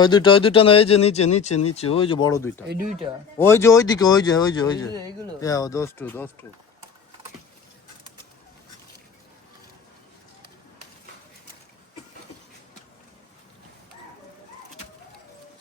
ওই দুইটা না, এই যে নিচে নিচে নিচে ওই যে বড় দুইটা, এই দুইটা ওই যে ওইদিকে, ওই যে এগুলো হ্যাঁ দোজ টু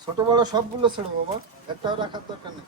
ছোট বড় সবগুলো ছেড়ে বাবা, একটাও রাখার দরকার নেই।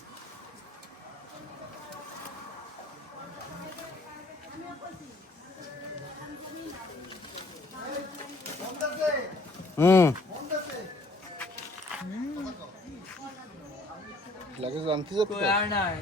লাগেজ আনতে যাবো তো? আর নাই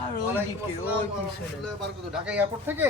আর ওই দিকে ওই পিছনে ঢাকা এয়ারপোর্ট থেকে।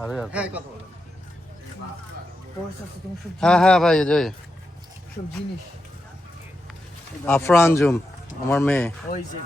আরে হ্যাঁ কথা বলেন। পৌঁছাচ্ছে তুমি সব হ্যাঁ ভাই এই যে সব জিনিস আফরান জুম আমার মেয়ে। ওই যে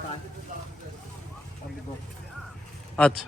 আচ্ছা,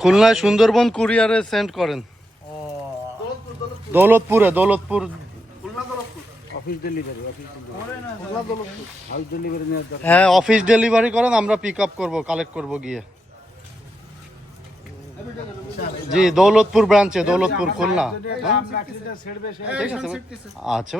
খুলনায় সুন্দরবন কুরিয়ারে সেন্ড করেন। ও Daulatpur office delivery house delivery নেওয়ার দরকার। হ্যাঁ অফিস ডেলিভারি করেন, আমরা পিক আপ করবো, কালেক্ট করবো গিয়ে। জি দৌলতপুর ব্রাঞ্চে, দৌলতপুর খুলনা। ঠিক আছে ভাই। আচ্ছা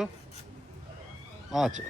আচ্ছা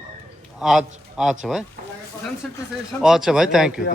আচ্ছা ভাই, আচ্ছা ভাই, থ্যাংক ইউ।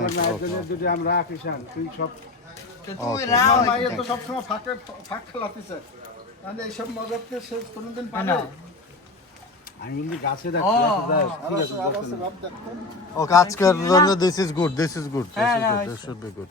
যদি আমরা কিষান তুই সব তুমি রাও মাইয়া তো সবসময় ফাঁক খেলাতেছে, তাহলে এইসব মজাতে সে কোনোদিন পাবে না। আমি কিন্তু গাছে দেখি ওকে আজকের জন্য this is good, this should be good.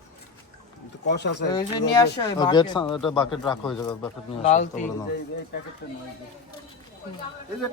কষ আছে ওই যে নিয়ে আসো এই গেট বাকেট এটা বাকেট রাখো, এই জায়গায় বাকেট নিয়ে আসো বালতি। তারপরে নাও। এই প্যাকেটটা নয়, এই যে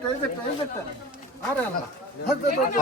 আরে আল্লাহ,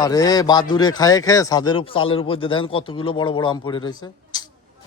আরে বাদুরে খায়ে খেয়ে ছাদের চালের উপর দিয়ে দেখেন কতগুলো বড় বড় আম পড়ে রয়েছে।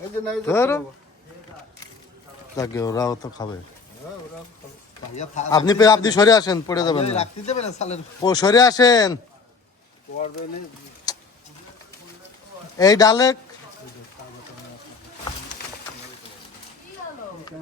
এই যে নাই যাকে ওরাও তো খাবে। আপনি সরে আসেন, পড়ে যাবেন না। রাখতে দেবে না সালের ও সরে আসেন। পড়বে না।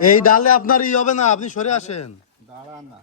এই ডালে আপনার ই হবে না, আপনি সরে আসেন। দাঁড়ান না,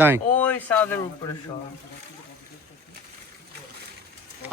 নাই ওই সাদের উপরে সব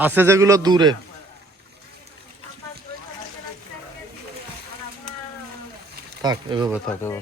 আছে যেগুলো দূরে। থাক এভাবে থাক এভাবে।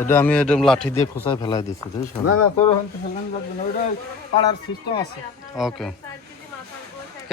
ওটা আমি এটা লাঠি দিয়ে খোঁচায় ফেলাই দিচ্ছি। না না তোর হন তো ফেলানো যাবে না, ওইটা পাড়ার সিস্টেম আছে। ওকে,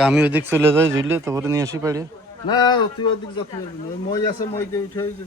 আমি ওই দিক চলে যাই, ঝুলে তারপরে নিয়ে আসি পারি। না তুই ওই দিক যাতে মই আছে, মই দিয়ে উঠে ওই যে